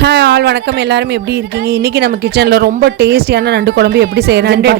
Hi all வணக்கம். எல்லாரும் எப்படி இருக்கீங்க? இன்றைக்கி நம்ம கிச்சனில் ரொம்ப டேஸ்டியான நண்டு குழம்பு எப்படி செய்யறான்னு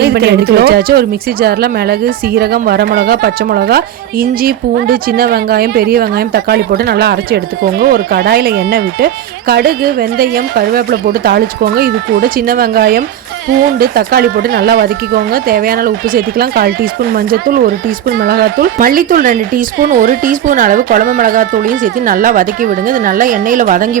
எடுத்து வச்சாச்சு. ஒரு மிக்ஸி ஜாரில் மிளகு, சீரகம், வரமிளகா, பச்சை மிளகா, இஞ்சி, பூண்டு, சின்ன வெங்காயம், பெரிய வெங்காயம், தக்காளி போட்டு நல்லா அரைச்சி எடுத்துக்கோங்க. ஒரு கடாயில் எண்ணெய் விட்டு கடுகு, வெந்தயம், கருவேப்பிலை போட்டு தாளிச்சுக்கோங்க. இது கூட சின்ன வெங்காயம், பூண்டு, தக்காளி போட்டு நல்லா வதக்கிக்கோங்க. தேவையான உப்பு சேர்த்துக்கலாம். 1/4 டீஸ்பூன் மஞ்சத்தூள், 1 டீஸ்பூன் மிளகாத்தூள், மல்லித்தூள் 2 டீஸ்பூன், 1 டீஸ்பூன் அளவு குழம்பு மிளகாத்தூளையும் சேர்த்து நல்லா வதக்கி விடுங்க. இது நல்லா எண்ணெயில் வதங்கி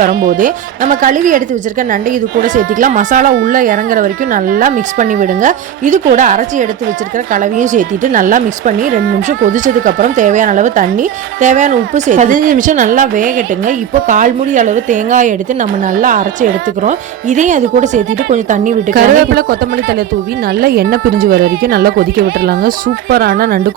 வரும்போது நம்ம கழுவி எடுத்து வச்சிருக்க நண்டை இது கூட சேர்த்துக்கலாம். மசாலா உள்ளே இறங்குற வரைக்கும் நல்லா மிக்ஸ் பண்ணி விடுங்க. இது கூட அரைச்சி எடுத்து வச்சிருக்கிற கலவையும் சேர்த்துட்டு நல்லா மிக்ஸ் பண்ணி 2 நிமிஷம் கொதிச்சதுக்கப்புறம் தேவையான அளவு தண்ணி, தேவையான உப்பு சேர்த்து 15 நிமிஷம் நல்லா வேகட்டுங்க. இப்போ 1/4 மூடி அளவு தேங்காய் எடுத்து நம்ம நல்லா அரைச்சி எடுத்துக்கிறோம். இதையும் அது கூட சேர்த்துட்டு கொஞ்சம் தண்ணி விட்டு கருவேப்பிலை, கொத்தமல்லி தலை தூவி நல்லா எண்ணெய் பிரிஞ்சு வர வரைக்கும் நல்லா கொதிக்க விட்டுறலாங்க. சூப்பரான நண்டு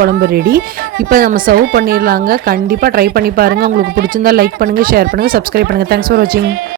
குழம்பு ரெடி. இப்போ நம்ம சர்வ் பண்ணிடலாங்க. கண்டிப்பாக ட்ரை பண்ணி பாருங்கள். உங்களுக்கு பிடிச்சிருந்தா லைக் பண்ணுங்கள், ஷேர் பண்ணுங்கள், சப்ஸ்கிரைப் பண்ணுங்கள். தேங்க்ஸ் ஃபார் வாட்சிங்.